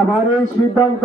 এবারের সিদ্ধান্ত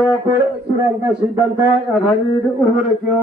চূড়ান্ত সিদ্ধান্ত এবারের উপরে কেউ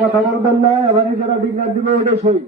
কথা বলবেন না। এবারে যারা বিজ্ঞান দিবে ওইটা সই।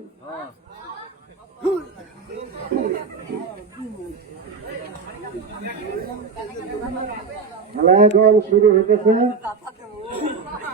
খেলা এখন শুরু হতেছে,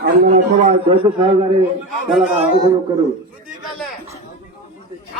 আপনারা সবাই ধৈর্য সহকারে খেলাটা উপভোগ করুন।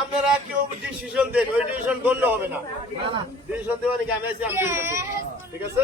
আপনারা কেউ ডিসিশন দেন, ওই ডিসিশন করলে হবে না। ডিসিশন দেওয়া নাকি আমি আছি, ঠিক আছে?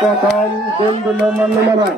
প্রথম গোল দিল মান্যমানা।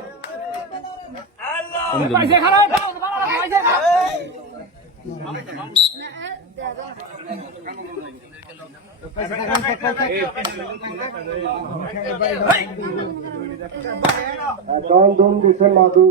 এখন দম দিচ্ছে মাধু।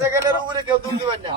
সেকেন্ডের উপরে কেউ দুম দিবেন না।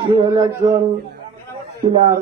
সে হল একজন প্লেয়ার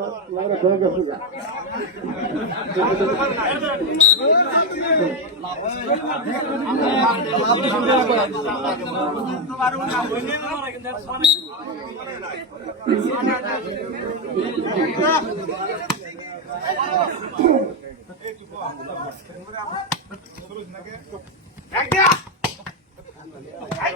হয়ে গেছে।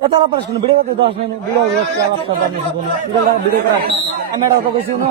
তারা পারিস কেন ভিডিও করতে 10 মিনিট ভিডিও ভিডিও করা আমি এটা তো কইছি না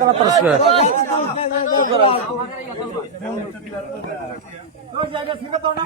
তারা পারিস কেন ওই জায়গা থেকে তো না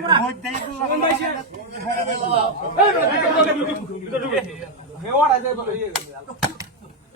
মেওয়ার আছে তো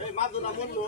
এই মাদু না বললো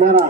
মারা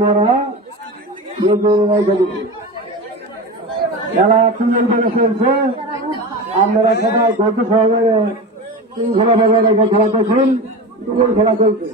মরা খেলা তুলেন করে চলছে। আপনারা সবাই গত সহকারে শৃঙ্খলা বজায় রেখে খেলা দেখুন। খেলা চলছে।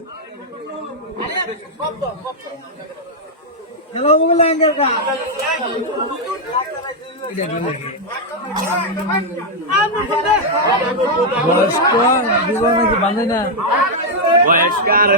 বাঁধে না বয়স্কার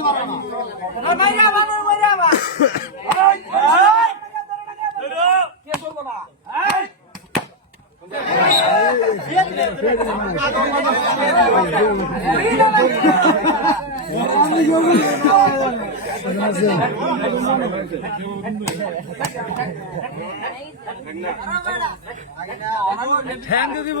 ঠ্যাং দিব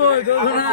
না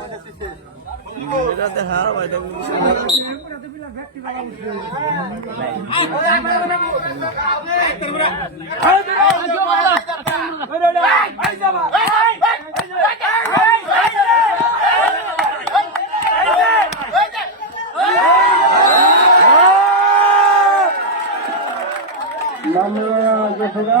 মামলা গেছে না,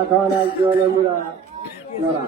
এখন একজন আমরা লড়া।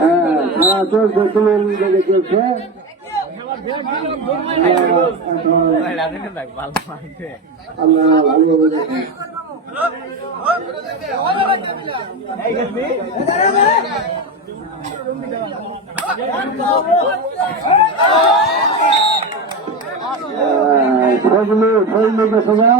হ্যাঁ, খেলা চলছে, তুমি লেগে চলছে। আমরা ভালো বলেছি। ফজলু গেছে না,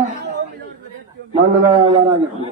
মামলা মারা গেছে।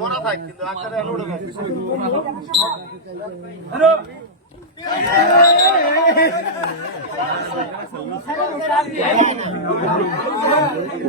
মরা থাক কিন্তু আকারে উড়ে গেছে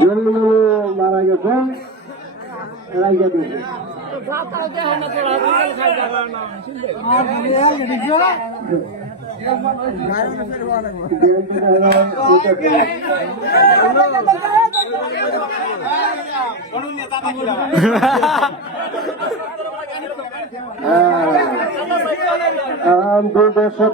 জলগুলো মারা গেছে, রাইয়া দিয়েছে।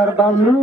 আর বাবলু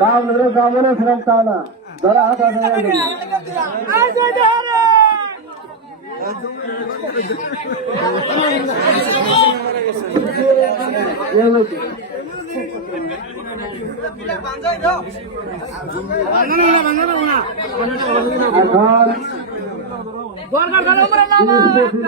বাবলু যাবো সেরকম তা না, ধরা হাত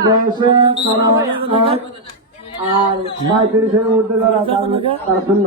বয়সে আর 35-এর মধ্যে যারা তারা শূন্য।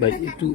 ভাই একটু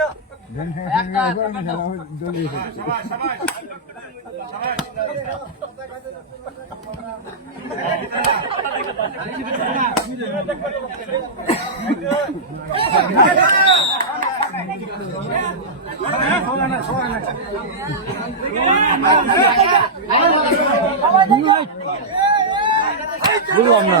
বুঝলাম না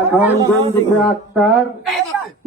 এখন কোন দিকে আক্তার,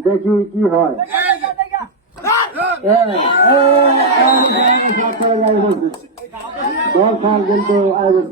দেখি কি হয়। দর্শক কিন্তু আয়োজন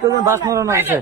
তুমি বাস মরানো আছে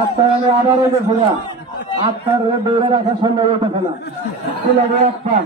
আপনার আবারও গেছে না আপনার দৌড়ে রাখার সম্ভব হতেছে না লাগে এক পান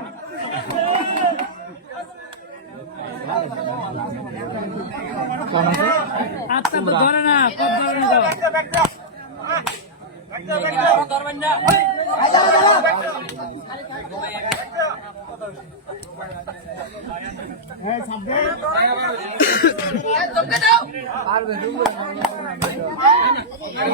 আচ্ছা তো ধরে না কত ধরে না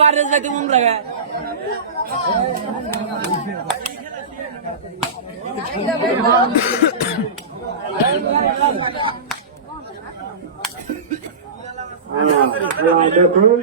বাড়ি যাইতে মন রাখে দেখুন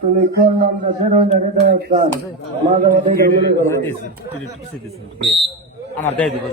তুমি খেললাম দেশের মাঝে মাঝে আমার দেয় দিব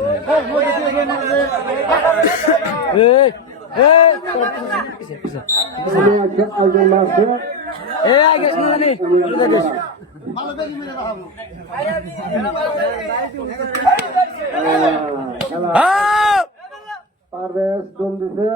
পারভেজ দম দিছে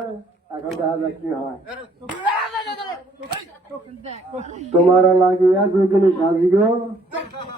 এখন দেখা যাক কি হয় তোমার লাগিয়া যে জিনিস আসিব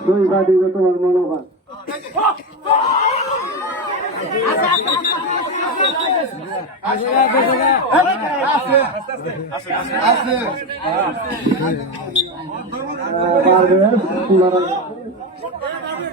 দুই বাদিবে তোমার মনোভাব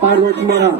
পারভেজ মারা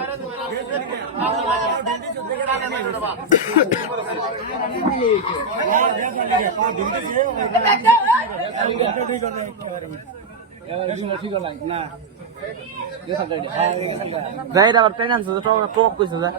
ভাই আবার ট্রেন আনছো তো টক কইছো যা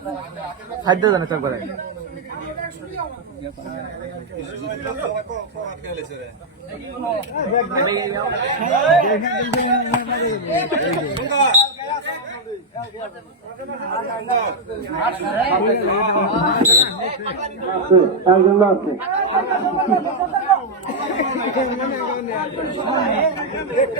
খাদ্য জানে চক করে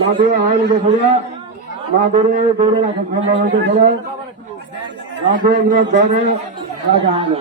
মাদু আইন দেখে মাদুরে দৌড়ে রাখা সম্ভব হয়েছে সবাই মাদু ধরে রাখা হয় না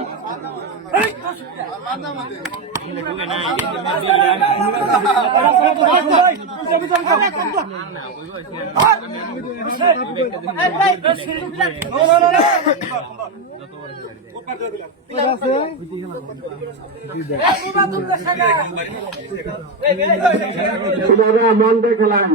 মন দেখলাম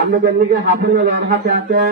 আপনাদের দিকে হাফের বেলার হাতে হাতে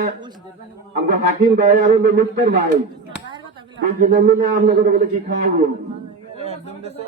আমরা হাকিম ভাই আর মিত্তর ভাই মিলে আপনাদের বলে কি খাওয়াবো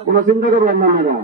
কোন চিন্তা করবেন না আমরা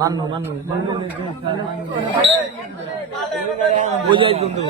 মান্নু মান্নু বুঝাই কিন্তু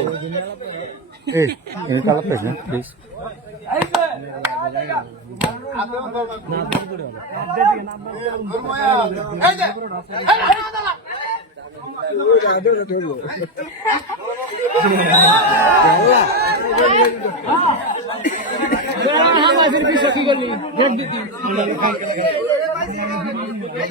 এই কালার পেছেন প্লিজ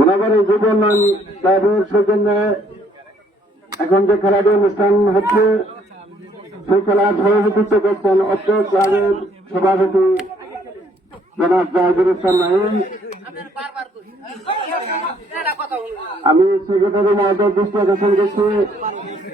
ওনাদের জীবন ক্লাবের সৌজন্যে এখন যে খেলাটি অনুষ্ঠান হচ্ছে সেই খেলার সভাপতিত্ব করছেন অত্র ক্লাবের সভাপতি জনাব জাহিদুল ইসলাম নাহিম। আমি সেক্রেটারি মহোদয় দৃষ্টি আকর্ষণ করছি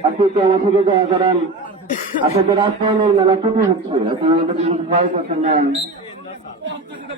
আপনি তো আমার থেকে দয়া করেন আপনাদের রাজভবনের মেলা ছুটি হচ্ছে এখন আমাদের ভয় করছেন না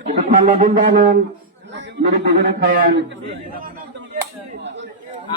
একটু ঠান্ডা দিন আনেন মেরে পুকুরে খাওয়ান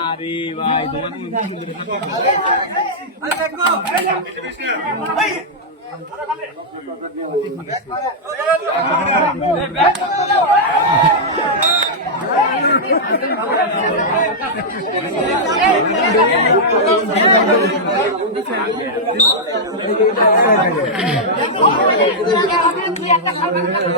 আরে ভাই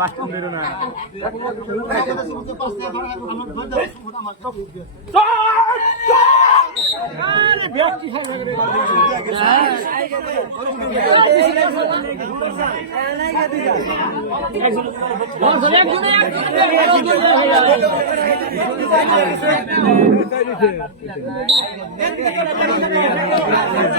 বাস্তব বেরো না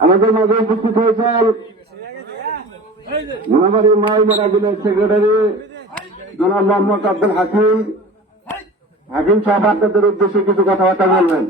আমাদের মাঝে উপস্থিত হয়েছেন মোনাবাড়ি মাই মারাজিনের সেক্রেটারি জনাব মোহাম্মদ আব্দুল হাকিম। হাকিম সাহেব আপনাদের উদ্দেশ্যে কিছু কথাবার্তা বলবেন।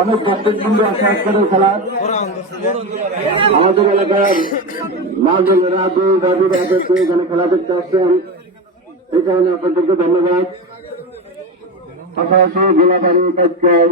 অনেক প্রত্যেক বিন্দু আছে আজকের খেলা আমাদের এলাকার মাঝেরা দাদুরা এখানে খেলা দেখতে আসছেন এই কারণে আপনাদেরকে ধন্যবাদ। পাশাপাশি গোলাবাড়ি কাজকাল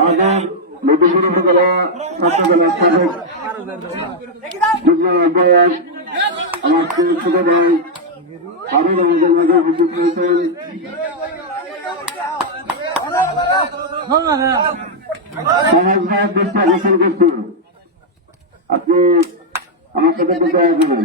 আমাদের মেদিনীপুর উপজেলা ছাত্রদলের সাবেক যুগ্ম আহ্বায়ক আমার ছোট ভাই আরো আমাদের মাঝে উপস্থিত হয়েছেন। সমাজবাদ দৃষ্টি আকর্ষণ করছি আপনি আমার সাথে দয়া করবেন।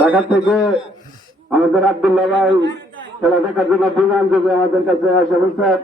ঢাকা থেকে আমাদের আব্দুল্লাহ ভাই খেলা দেখার জন্য বিমান যোগে আমাদের কাছে আসে বলছেন।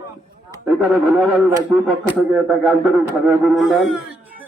এখানে ধন্যবাদবাসীর পক্ষ থেকে তাকে আন্তরিকভাবে অভিনন্দন।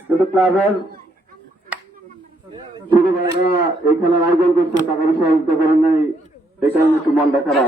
কিন্তু ক্লাবের শুরু ভাইরা এই খেলার আয়োজন করছে, টাকা সহযোগিতা করেন নাই, এই কারণে একটু মনটা খারাপ।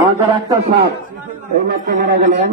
আমাদের একটা সাপ এই মাত্র মারা গেলেন।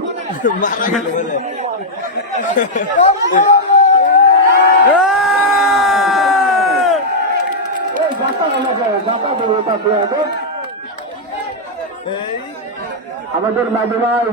আমাদের মাঝে ভাই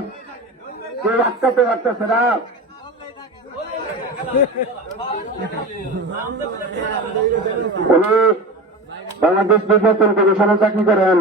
কেউ আটকাতে পারতেছে না। উনি বাংলাদেশ নির্বাচন কমিশনে চাকরি করেন।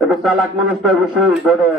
এটা চালাক মানুষটা অবশ্যই ধরে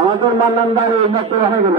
আমাদের মান্নান ভাই এই মাত্র হয়ে গেল।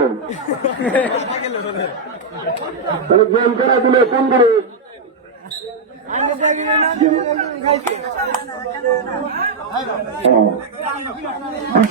তাহলে গেম করা দিলে কোন করে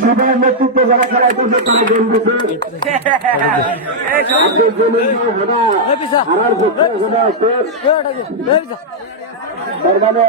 শিবের নেতৃত্ব যারা খেলা করছে তারা গেম দিচ্ছে। তার মানে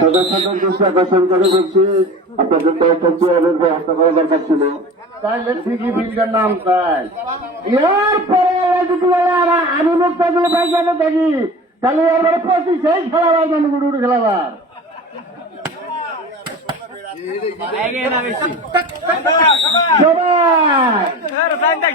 সদস্যদের দৃষ্টি আকর্ষণ করে বলছি আপনাদের কয়েকটা চেয়ারের ব্যবস্থা করা দরকার ছিল। তাহলে ঠিকই বিলটার নাম তাই এরপরে আমি মুক্তাগুলো ভাই জানো থাকি তাহলে এবারে 25 খেলাবার জনগুড়ি খেলাবার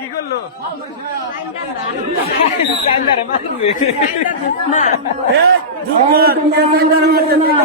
কি করলো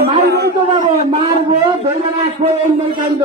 মারবো তো যাবো, মারবো ধরে রাখবো এই কান্দ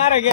মারা গে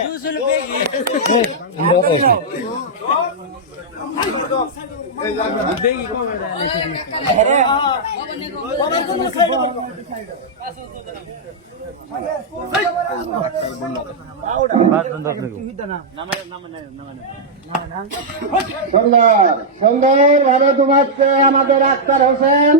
সুন্দর ভাবে তোমাকে আমাদের আক্তার হোসেন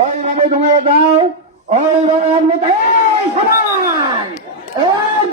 ওইভাবে তুমি দাও, ওইভাবে আপনি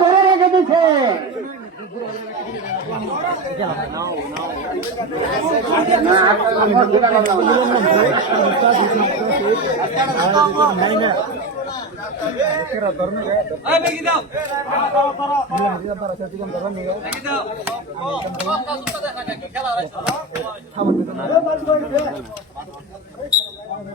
ধরে রেখে দিচ্ছে।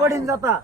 কঠিন যাতা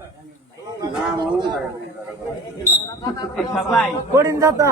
কঠিন যাতা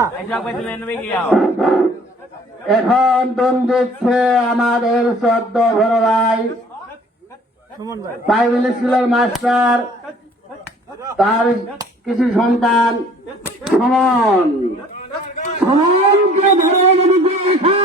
এখন দম দিচ্ছে আমাদের 14 বড় ভাই প্রাইমারি স্কুলের মাস্টার, তার কিছু সন্তান সমনকে ধরে রেখে দিচ্ছে।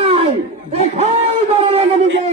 এখাই ধরে রেখে দিচ্ছে।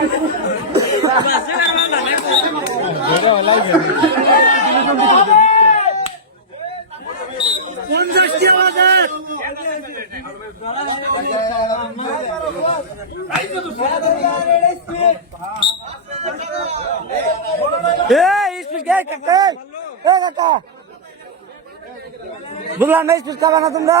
বুঝলাম না স্পিড খাবা না তোমরা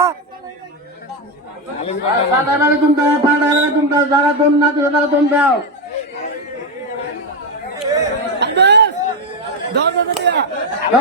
যারা দম না দিবে তারা দম দাও।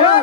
দাঁড়া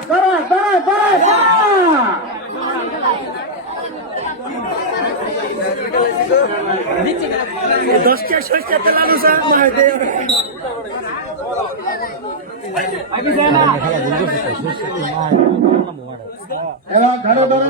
10টা 6টা তেলানো স্যার এবার ধরো ধরো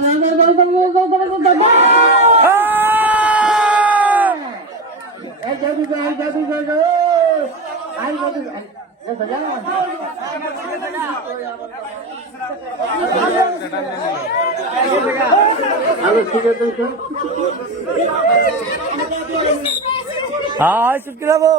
হ্যাঁ সিটকে যাবো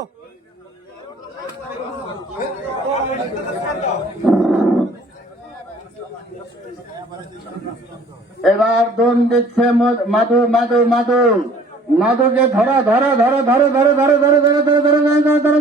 এবার দোন দিচ্ছে মাধু মাধু মাধু মাধুকে ধরো ধরো ধরো ধরো ধরো ধরো ধরো ধরো ধরো ধরো ধরো ধরো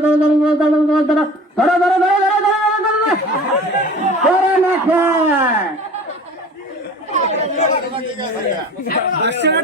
ধরো ধরো ধরো ধরো ধরো না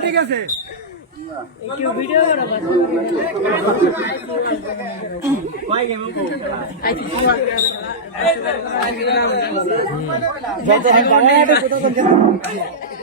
ঠিক আছে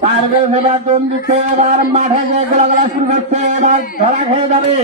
পারবে এবার দোন দিচ্ছে এবার মাঠে যে গোলাগুলা শুরু করছে এবার ধরা খেয়ে যাবে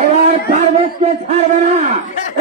এবার পারভেজকে ছাড়বে না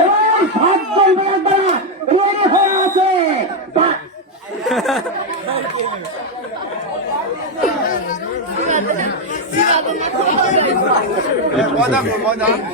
এবার সব গোলগুলা রেডি হয়ে আছে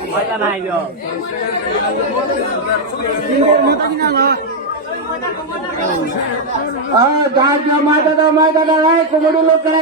মজা নাই গো কমিটি লোক করে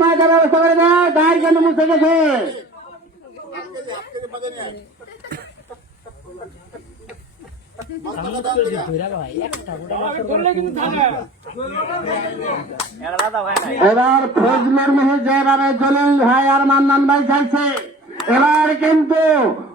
মাঠের ব্যবস্থা করে দাও গাড়ি কেন মুছে গেছে এবার ফজলুর মহে যেভাবে জলিল ভাই আর মান্নান ভাই চাইছে এবার কিন্তু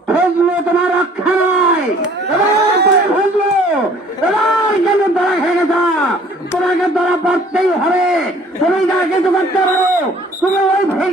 ফজলু তোমার রক্ষা নয় এবার ফজলু এবার কিন্তু ধরা খেয়ে গেছ তোমাকে ধরা পড়তেই হবে তুমি যা কিন্তু করতে পারো তুমি ওই ভাই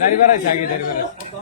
গাড়ি বাড়াইছে আগে গাড়ি বাড়াইছে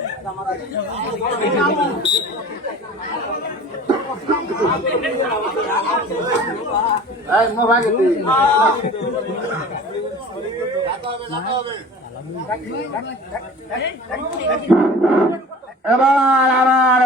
এবার আবার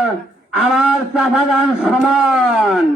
আমার চাষাগান সমান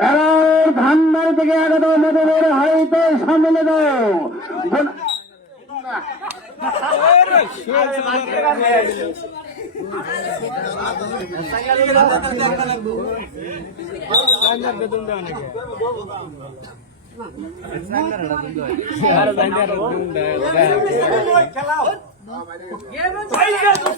এবার ধান্দার থেকে আগত মধুমের হয়তো সম্মিলিত এবার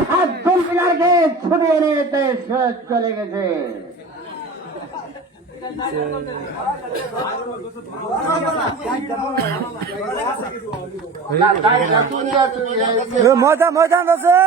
7 জন প্লেয়ারকে ছুটে এনে চলে গেছে ময়দান ময়দান আছে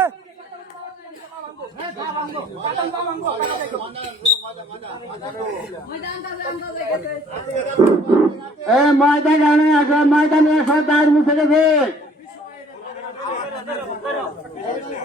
ময়দানে আসো ময়দানে আসো তার মুছে গেছে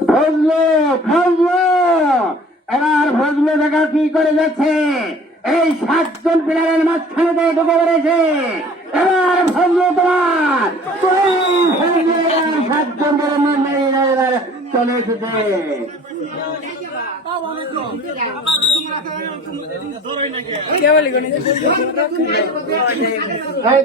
ফজলু ফজলু এবার ফজলু দেখা কি করে যাচ্ছে এই 7 জন প্লেয়ারের মাঝখানে দিয়ে ঢুকে পড়েছে এবার ফজলু তোমার 7 জন চলে এসেছে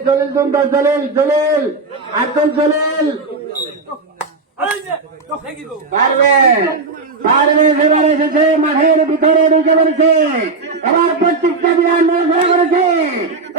জলিল তোমরা জলিল জলিল আব্দুল জলিল পারবে পারবে এবার এসেছে মাঠের ভিতরে ঢুকে পড়েছে এবার প্রত্যেকটা বিরাট ঘরে করেছে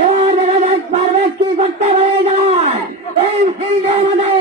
এবার দেখা যাক পারবে কি করতে হয়ে যায় এই ফিল্ডের মধ্যে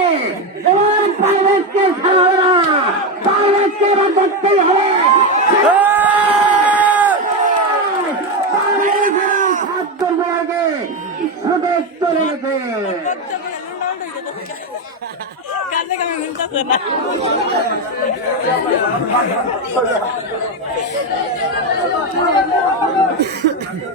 এবার পারবেশকে ছাড়া হবে না পারবেশকে এবার দেখতেই হবে ছুটে চলে গেছে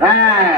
হ্যাঁ,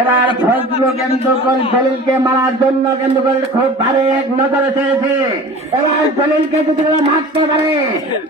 এবার ফজলু কিন্তু জলিলকে মারার জন্য কিন্তু খুব ভারী এক নজরে চেয়েছে। এবার জলিলকে যদি ওরা মারতে পারে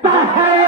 তাহলে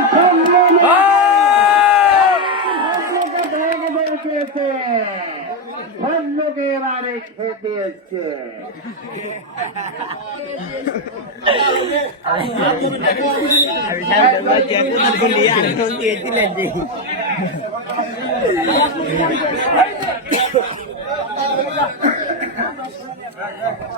ফজলুকে এবারে খেতে এসছে।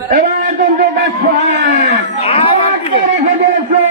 এবার কিন্তু রেখে দিয়েছে।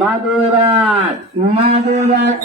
মাদুরাত মাদুরাত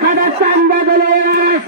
খাদা চান্দা দলে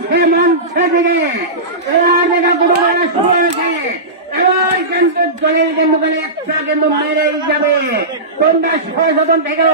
সে মঞ্চে দিকে এবার কিন্তু জলের কিন্তু একটা কিন্তু মেরেই যাবে। তোমরা সচেতন থেকো।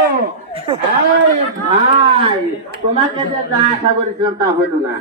ভাই তোমাকে যে যা আশা করেছিলাম তা হইল না।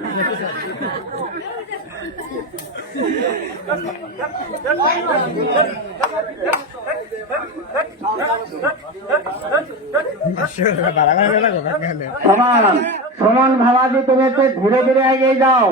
সমান ভাবাজি তুমি একটু ধীরে ধীরে এগিয়ে যাও,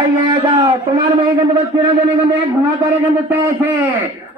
এগিয়ে যাও। তোমার মেয়ে কিন্তু চিরদিনই কিন্তু এক ঘুমা করে কিন্তু পেয়েছে।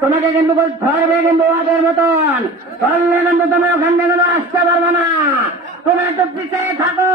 তোমাকে কিন্তু ধরবে কিন্তু ওদের মতন ধরলে কিন্তু তুমি ওখান থেকে আসতে পারবে না। তুমি একটু পিছিয়ে থাকো,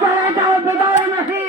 চলে যাও ভিতরে মাসি।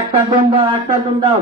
একটা জম দাও, একটা জম দাও,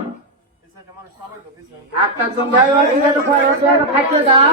একটা জম দাও, খাইতে দাও।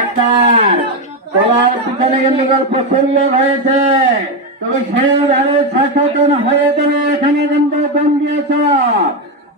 একটা তোমার পিছনে কিন্তু পছন্দ হয়েছে। তুমি সেভাবে সচেতন হয়ে তুমি এখানে কিন্তু বন্দিয়েছ।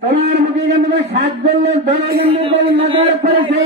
তোমার মুখে কিন্তু 7 জনের ধরে কিন্তু নজর করেছে।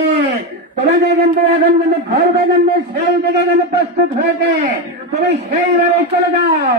তোমাকে কিন্তু এখন কিন্তু ঘরবে কিন্তু সেই দিকে কিন্তু প্রস্তুত হয়েছে। তুমি সেইভাবে চলে যাও,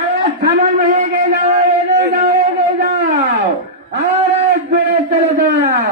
আর সামান্য এগিয়ে যাও, এগিয়ে যাও, এগিয়ে যাও, আর এক দূরে চলে যাও।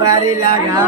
বাড়ি লাগা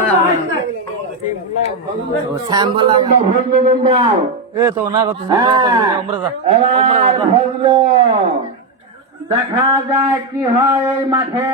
দেখা যায় কি হয় এই মাঠে।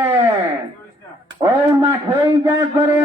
ওই মাঠেই যা করে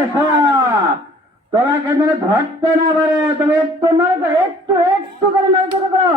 তোরা কেন ধরতে না পারে। তুমি একটু নয়, একটু একটু করে নয় করে করো।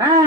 হ্যাঁ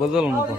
বদল মতো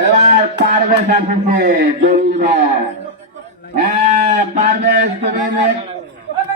এবার পারবেশ আসছে জলদিরা। হ্যাঁ পারবেশ তুমি,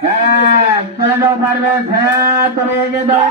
হ্যাঁ চলে যাও পারবেশ। হ্যাঁ তুমি এগিয়ে দাও।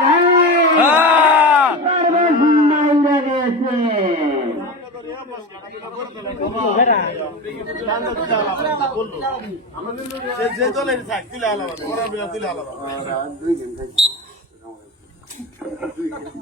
পারবেশ মাইন্ডে গেছে।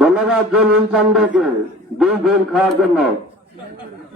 ধন্যবাদ জলিল চান্দাকে 2 দিন খাওয়ার জন্য।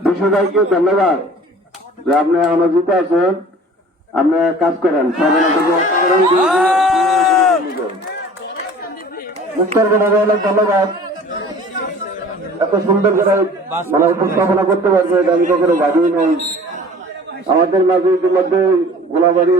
বিশ্বভাইকে ধন্যবাদ যে আপনি অনুচিত আছেন, আপনি কাজ করেন। মুক্তার অনেক ধন্যবাদ, এত সুন্দর করে মানে উপস্থাপনা করতে পারবে এটা আমি কখনো ভাবিই নাই। আমাদের মাঝে ইতিমধ্যে গোলাবাড়ি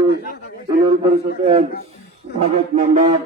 ইউনিয়ন পরিষদের সাবেক মেম্বার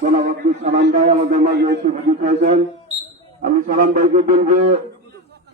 জনাব আব্দুল সালাম ভাই আমাদের মাঝে এসে উপস্থিত হয়েছেন। আমি সালাম ভাইকে বলবো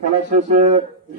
খেলা শেষে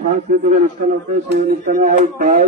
সাংস্কৃতিক অনুষ্ঠান হচ্ছে, সেই অনুষ্ঠানে আইক ভাই,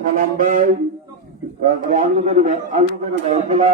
সালাম ভাই আলুকের খেলা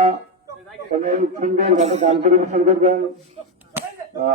সুন্দর ভাবে গান পরিবেশন করবেন।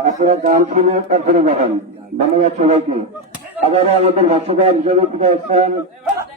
আপনারা গান শুনে তারপরে যাবেন। ধন্যবাদ সবাইকে। আবারও আমাদের ভাষ্যকার হিসেবে থেকে আসছেন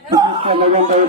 চিকিৎসা লেগেন যারা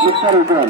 চিকিৎসা রয়েছেন।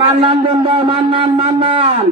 মান্নান বন্ধু, মান্নান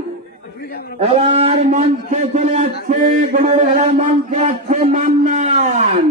এবার মঞ্চে চলে আসছে, এবার মঞ্চে আসছে মান্নান।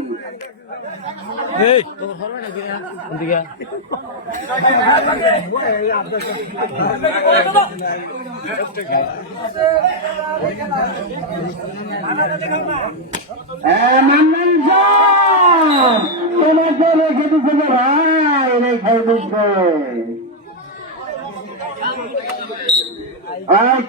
মান্নান তোমাকে রেখে দিচ্ছে ভাই, রেখাই দিচ্ছে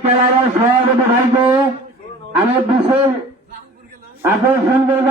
খেলার সভাপতি ভাইকে আমি বিশেষ আকর্ষণ করে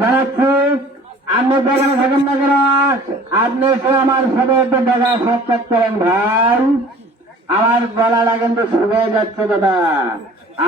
জানাচ্ছি। আপনি দেখানো থাকেন না কেন, আপনি সে আমার সাথে একটু দেখা সাক্ষাৎ করেন ভাই। আমার গলাটা কিন্তু শুকিয়ে যাচ্ছে দাদা,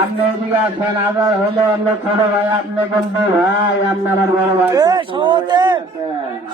আপনি এদিকে আছেন। আবার হলো অন্য ছোট ভাই, আপনি কিন্তু ভাই আপনার বড় ভাই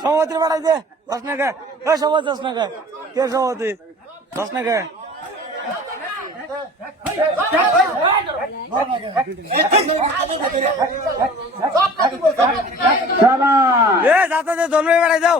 সভাপতি বাড়াইছে 10 টাকা। সভাপতি 10 টাকা, কে সভাপতি 10 টাকা। ধর্মে বেড়াই যাও।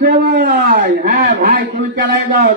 সবাই হ্যাঁ ভাই তুমি চালাই যাও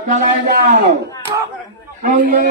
সুন্দর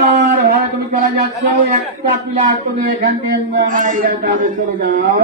ভাই, তুমি চালাই যাচ্ছ। একটা পিলার তুমি এখান থেকে চলে যাও।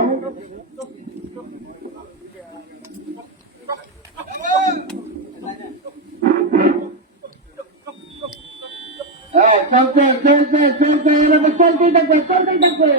চলতেই থাকবে।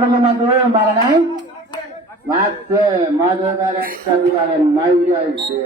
সঙ্গে মাধু মারা নাই, মারছে মাধবের একটা বিমানে মাইরে আইছে।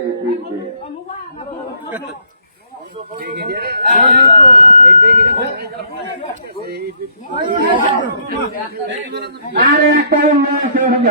আরে একটা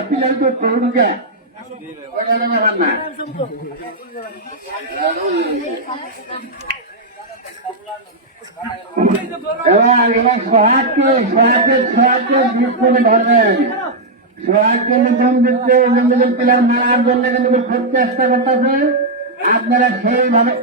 পিলার তো ঢুকে না। এবার সোহাগকে ধরবেন। সোহাগকে দম দিচ্ছে, পিলার মারার জন্য কিন্তু খুব চেষ্টা করতেছে। আপনারা সেইভাবে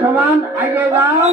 সমান আগে যাও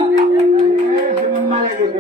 মারা গেছে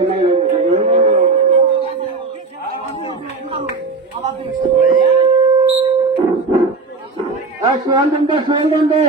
সুয়ানন্দে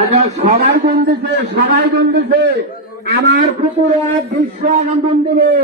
আচ্ছা সবাই গন্ধিছে আমার পুকুরে বিশ্ব আনন্দন দেবে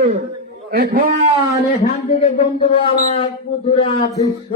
এখান থেকে বন্ধু আমার পুতুরা বিশ্ব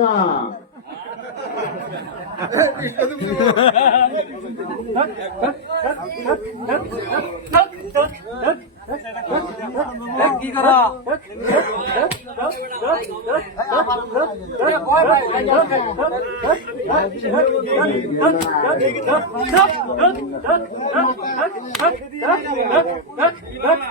কি করা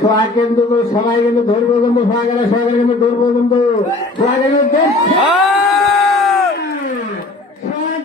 সবাই কিন্তু ধরবো কিন্তু সবাই কিন্তু ধরবো কিন্তু সবাই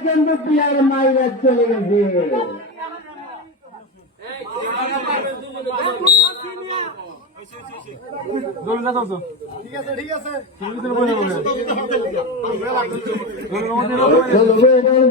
কিন্তু প্লেয়ার মাইরা চলে গেছে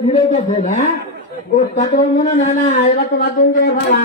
ধীরে গেছে না ও কত মনে না এবার তো বাথরুম দিয়ে ফেলা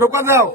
ঢোকা দাও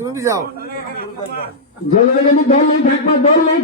তুমি যাও ধরলেই থাকবো ধরলেই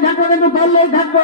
থাকবো কিন্তু ধরলেই থাকবো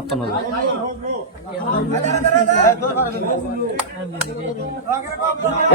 56,000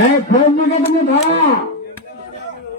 এই ফজলকে তুমি ধরো,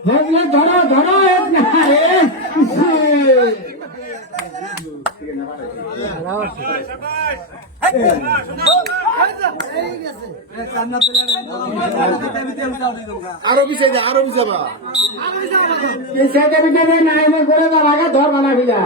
ফজলে ধরো ধরো এক না এক আরো পিছিয়ে যা, আরো পিছিয়ে বা। পিছাতে পিছাতে নাইমে করে তার আগে ধরবা না ভিজা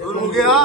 তোর মুখে আ।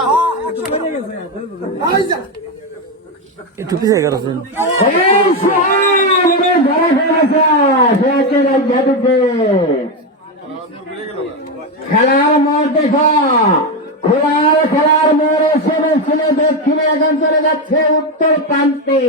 একটু পিছিয়ে গেছেন এই শান এর ধরা ফেলেছে সে আছে রাজ্যে খেলার মাঠ দেখো খোলার খেলার মোড় এসে ছিল দক্ষিণে এখন চলে যাচ্ছে উত্তর প্রান্তে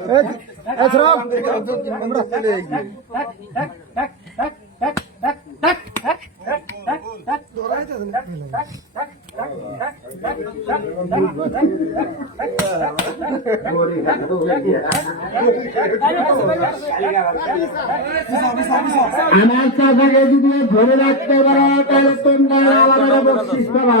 আমার চাষাকে যদি ধরে রাখতে পারো তাহলে তোমরা আলাদা বকশিস পাবা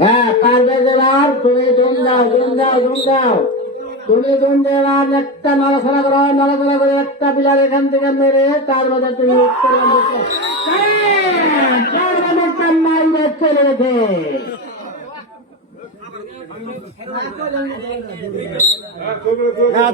হ্যাঁ পারবে জেলার তুমি দুম দাও দুম দাও দুম দাও তুমি দুম দেওয়ার একটা নড়াচড়া করো নড়াচড়া করে একটা বিলার এখান থেকে মেরে তার মধ্যে তুমি উত্তর একটা মাইলে চলে গেছে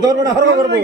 ধরবো না, হরবো করবো।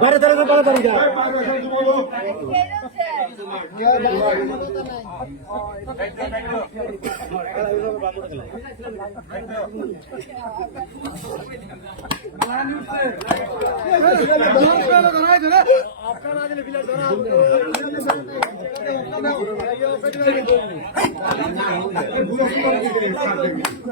ঘরে ধরে তাড়াতাড়ি যা।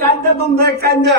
কান্দা তুম দেখ কান্দা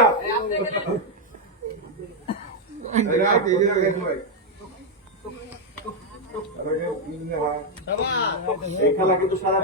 এই খেলা কিন্তু সারা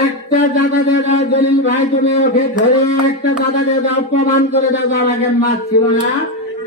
একটা দাদা দিয়ে দাও দলিল ভাই তুমি ওকে ধরে একটা দাদা দিয়ে দাও প্রমাণ করে দাও যে আমাকে মাছ ছিল না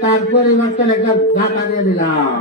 তার পরিবর্তন একটা ধাক্কা দিয়ে দিলাম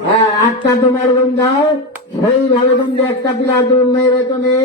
হ্যাঁ একটা তোমার গুণ দাও সেইভাবে তুমি একটা পিলার তুমি মেরে তুমি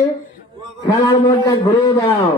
খেলার মনটা ঘুরিয়ে দাও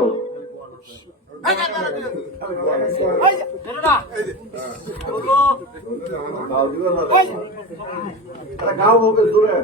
গাও হবে দূরে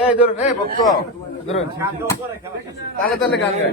এই ধরুন এই ভক্ত ধরুন তাহলে তাহলে গান গাই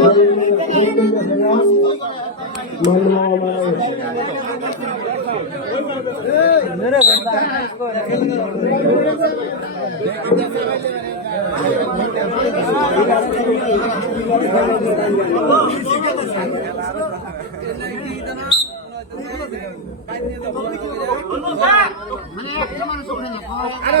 আরে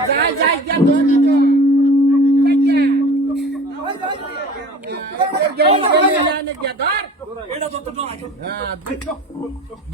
যাই যাই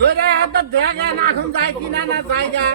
ধরে হাতে দেখা না এখন যায় কিনা না জায়গা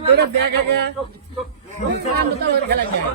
ধরে দেখা গে খেলা যায়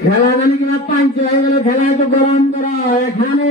খেলা জানি কিনা পাঞ্চ হয়ে গেল খেলা তো গরম করা এখানে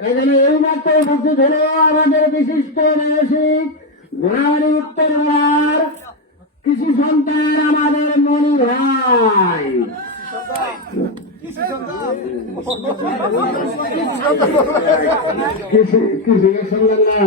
এখানে এই মাত্র উপস্থিত হলো আমাদের বিশিষ্ট মানসিক গোড়াবাড়ি উত্তর পাড়ার কৃষি সন্তান আমাদের মনি ভাই কৃষিকের সঙ্গে না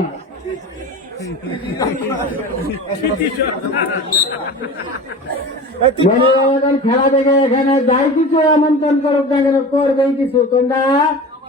খেলা দেখে এখানে যাই কিছু আমন্ত্রণ করুক না কেন করবেই কিছু তোমরা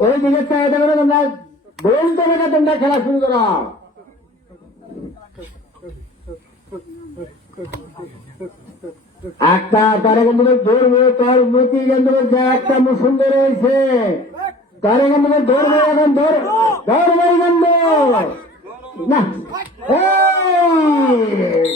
ওই দিকে চাহিদা করে তোমরা বলতে না তোমরা খেলা শুরু করো একটা তার এখান থেকে ধরবে তার মতি এখান থেকে যা একটা সুন্দর রয়েছে তার এখান থেকে ধরবে এখন ধরবে এখান না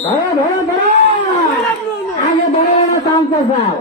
ধরো ধরো ধরো আগে ধরো না চান্স চাও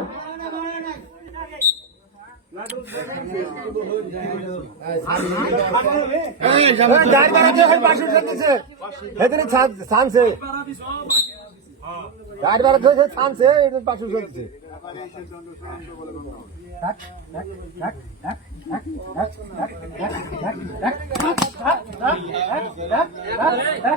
গাড়ি বাড়া ধরে ছানছে পাশে চলছে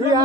দুই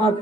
হাত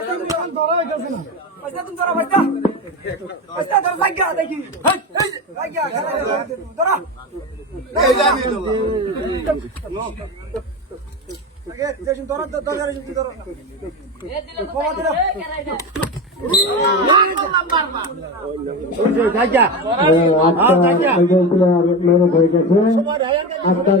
আটটার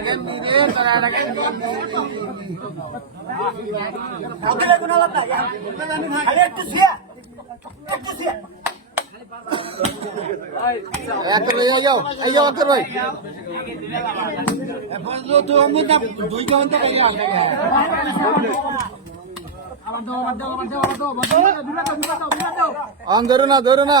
ধরো না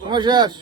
সময় শেষ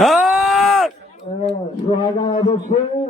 হ্যাঁ সোহাগা অবশ্যই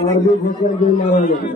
আর দুই ঘোষের দুই মারা গেছে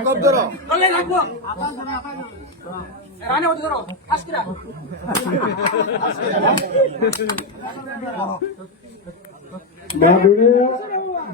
কব ধরো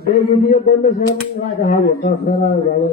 দেড় দিয়ে কন্ডিশন রাখা হবে তাছাড়া যাবে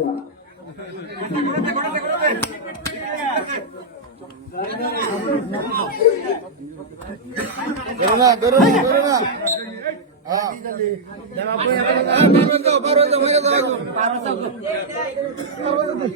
না ধরো না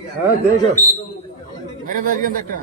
হ্যাঁ দেখো মেরে দেখেন একটা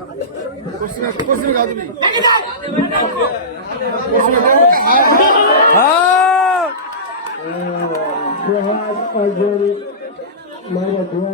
কোশ্চেন গা তুমি সোহাগ একজন মারা ধোয়া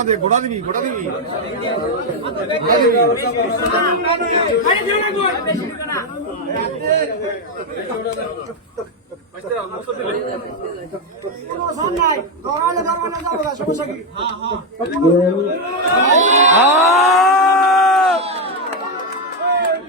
অবশ্যই গোড়া দিবি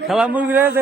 খেলা মুরগি রয়েছে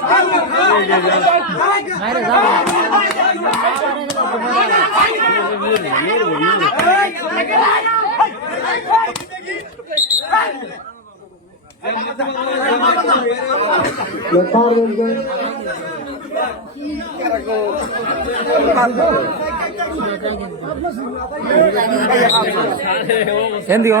এদিকে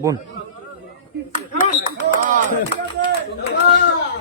বোন